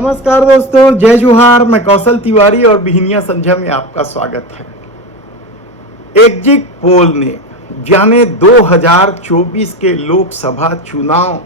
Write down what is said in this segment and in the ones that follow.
नमस्कार दोस्तों, जय जोहार। मैं कौशल तिवारी और बिहनिया संध्या में आपका स्वागत है। एग्जिट पोल ने जाने 2024 के लोकसभा चुनाव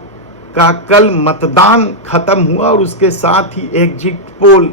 का कल मतदान खत्म हुआ और उसके साथ ही एग्जिट पोल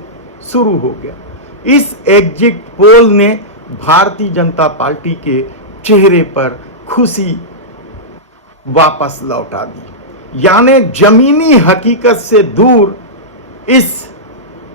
शुरू हो गया। इस एग्जिट पोल ने भारतीय जनता पार्टी के चेहरे पर खुशी वापस लौटा दी। यानी जमीनी हकीकत से दूर इस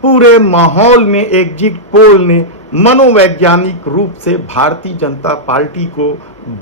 पूरे माहौल में एग्जिट पोल ने मनोवैज्ञानिक रूप से भारतीय जनता पार्टी को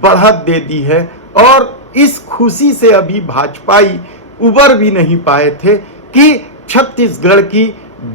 बढ़त दे दी है और इस खुशी से अभी भाजपाई उबर भी नहीं पाए थे कि छत्तीसगढ़ की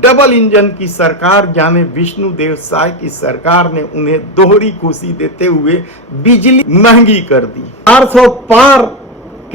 डबल इंजन की सरकार यानी विष्णुदेव साय की सरकार ने उन्हें दोहरी खुशी देते हुए बिजली महंगी कर दी। 400 पार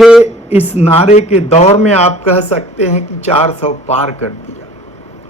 के इस नारे के दौर में आप कह सकते हैं कि 400 पार कर दिया।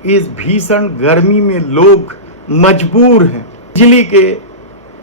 इस भीषण गर्मी में लोग मजबूर हैं बिजली के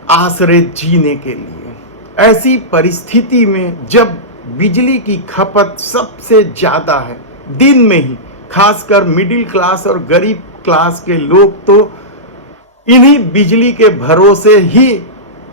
आसरे जीने के लिए। ऐसी परिस्थिति में जब बिजली की खपत सबसे ज्यादा है दिन में ही, खासकर मिडिल क्लास और गरीब क्लास के लोग तो इन्हीं बिजली के भरोसे ही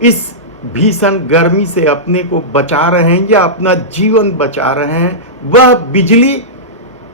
इस भीषण गर्मी से अपने को बचा रहे हैं या अपना जीवन बचा रहे हैं। वह बिजली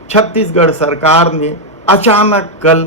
छत्तीसगढ़ सरकार ने अचानक कल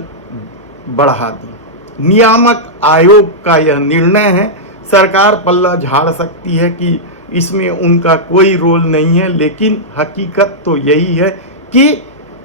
बढ़ा दी। नियामक आयोग का यह निर्णय है। सरकार पल्ला झाड़ सकती है कि इसमें उनका कोई रोल नहीं है, लेकिन हकीकत तो यही है कि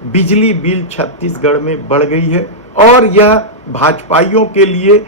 बिजली बिल छत्तीसगढ़ में बढ़ गई है और यह भाजपाइयों के लिए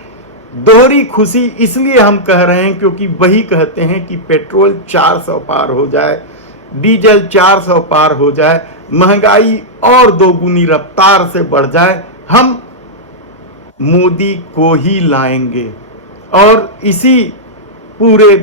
दोहरी खुशी इसलिए हम कह रहे हैं क्योंकि वही कहते हैं कि पेट्रोल 400 पार हो जाए, डीजल 400 पार हो जाए, महंगाई और दोगुनी रफ्तार से बढ़ जाए, हम मोदी को ही लाएंगे। और इसी पूरे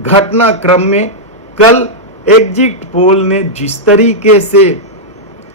घटनाक्रम में कल एग्जिट पोल ने जिस तरीके से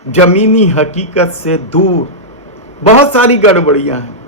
जमीनी हकीकत से दूर बहुत सारी गड़बड़ियां हैं।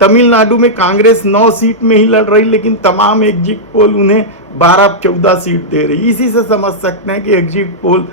तमिलनाडु में कांग्रेस 9 सीट में ही लड़ रही, लेकिन तमाम एग्जिट पोल उन्हें 12-14 सीट दे रही। इसी से समझ सकते हैं कि एग्जिट पोल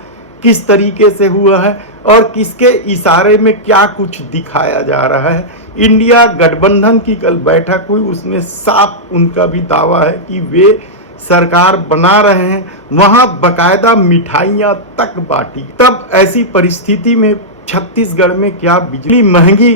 किस तरीके से हुआ है और किसके इशारे में क्या कुछ दिखाया जा रहा है। इंडिया गठबंधन की कल बैठक हुई, उसमें साफ उनका भी दावा है कि वे सरकार बना रहे हैं। वहां बकायदा मिठाइयां तक बांटी। तब ऐसी परिस्थिति में छत्तीसगढ़ में क्या बिजली महंगी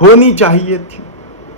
होनी चाहिए थी?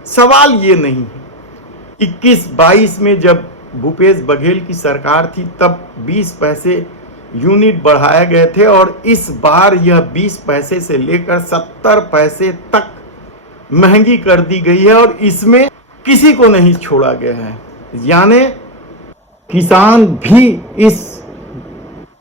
सवाल ये नहीं है। 21-22 में जब भूपेश बघेल की सरकार थी तब 20 पैसे यूनिट बढ़ाए गए थे और इस बार यह 20 पैसे से लेकर 70 पैसे तक महंगी कर दी गई है और इसमें किसी को नहीं छोड़ा गया है। यानी किसान भी इस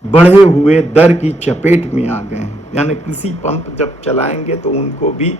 बढ़े हुए दर की चपेट में आ गए हैं। यानी कृषि पंप जब चलाएंगे तो उनको भी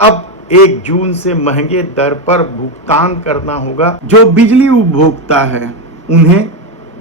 अब 1 जून से महंगे दर पर भुगतान करना होगा। जो बिजली उपभोक्ता है उन्हें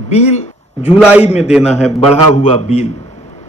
बिल जुलाई में देना है, बढ़ा हुआ बिल।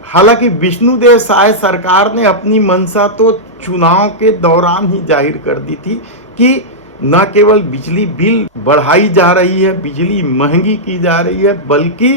हालांकि विष्णुदेव साय सरकार ने अपनी मंशा तो चुनाव के दौरान ही जाहिर कर दी थी कि न केवल बिजली बिल बढ़ाई जा रही है, बिजली महंगी की जा रही है, बल्कि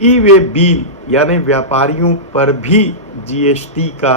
ई वे बिल यानी व्यापारियों पर भी जीएसटी का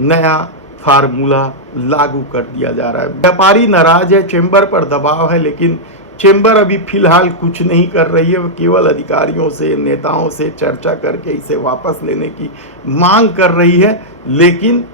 नया फार्मूला लागू कर दिया जा रहा है। व्यापारी नाराज है, चेंबर पर दबाव है, लेकिन चेंबर अभी फिलहाल कुछ नहीं कर रही है। वो केवल अधिकारियों से, नेताओं से चर्चा करके इसे वापस लेने की मांग कर रही है, लेकिन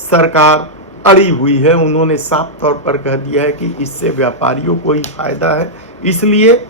सरकार अड़ी हुई है। उन्होंने साफ तौर पर कह दिया है कि इससे व्यापारियों को ही फायदा है, इसलिए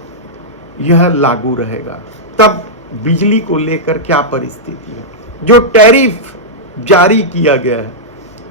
यह लागू रहेगा। तब बिजली को लेकर क्या परिस्थिति है? जो टैरिफ जारी किया गया है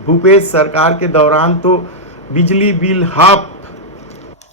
भूपेश सरकार के दौरान, तो बिजली बिल हाफ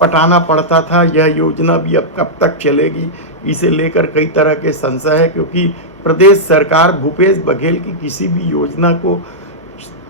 पटाना पड़ता था। यह योजना भी अब कब तक चलेगी, इसे लेकर कई तरह के संशय है, क्योंकि प्रदेश सरकार भूपेश बघेल की किसी भी योजना को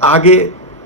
आगे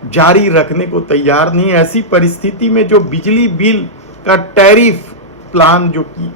जारी रखने को तैयार नहीं है। ऐसी परिस्थिति में जो बिजली बिल का टैरिफ प्लान जो कि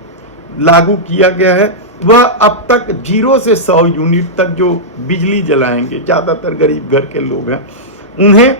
लागू किया गया है, वह अब तक 0 से 100 यूनिट तक जो बिजली जलाएंगे, ज़्यादातर गरीब घर के लोग हैं, उन्हें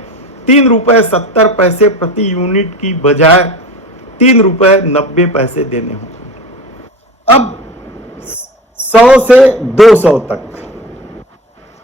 3 रुपये 70 पैसे प्रति यूनिट की बजाय 3 रुपये 90 पैसे देने होंगे। अब 100 से 200 तक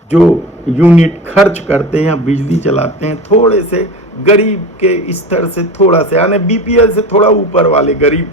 जो यूनिट खर्च करते हैं, बिजली जलाते हैं, थोड़े से गरीब के स्तर से थोड़ा से, यानी बीपीएल से थोड़ा ऊपर वाले गरीब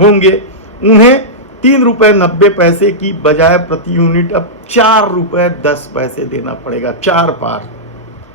होंगे, उन्हें 3.90 रुपये की बजाय प्रति यूनिट अब 4.10 रुपये देना पड़ेगा, 4 पार।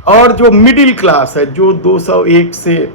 और जो मिडिल क्लास है, जो 201 से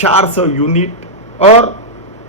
400 यूनिट और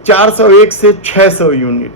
401 से 600 यूनिट,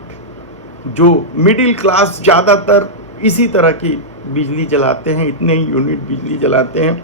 जो मिडिल क्लास ज़्यादातर इसी तरह की बिजली जलाते हैं, इतने ही यूनिट बिजली जलाते हैं,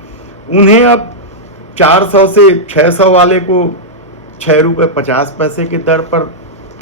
उन्हें अब 400 से 600 वाले को 6.50 रुपये की दर पर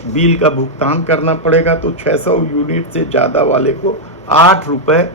बिल का भुगतान करना पड़ेगा, तो 600 यूनिट से ज़्यादा वाले को 8.10 रुपये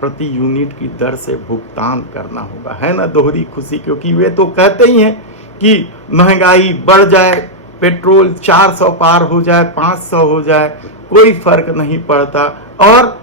प्रति यूनिट की दर से भुगतान करना होगा। है ना दोहरी खुशी, क्योंकि वे तो कहते ही हैं कि महंगाई बढ़ जाए, पेट्रोल 400 पार हो जाए, 500 हो जाए, कोई फर्क नहीं पड़ता। और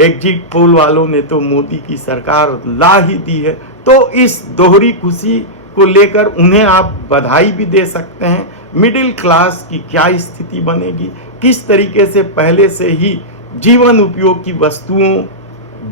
एग्जिट पोल वालों ने तो मोदी की सरकार ला ही दी है। तो इस दोहरी खुशी को लेकर उन्हें आप बधाई भी दे सकते हैं। मिडिल क्लास की क्या स्थिति बनेगी, किस तरीके से पहले से ही जीवन उपयोग की वस्तुओं,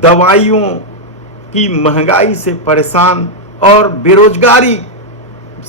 दवाइयों की महंगाई से परेशान और बेरोजगारी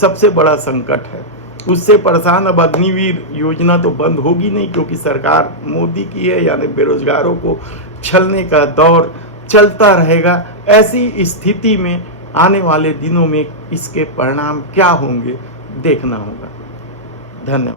सबसे बड़ा संकट है, उससे परेशान। अब अग्निवीर योजना तो बंद होगी नहीं, क्योंकि सरकार मोदी की है, यानी बेरोजगारों को छलने का दौर चलता रहेगा। ऐसी स्थिति में आने वाले दिनों में इसके परिणाम क्या होंगे देखना होगा। धन्यवाद।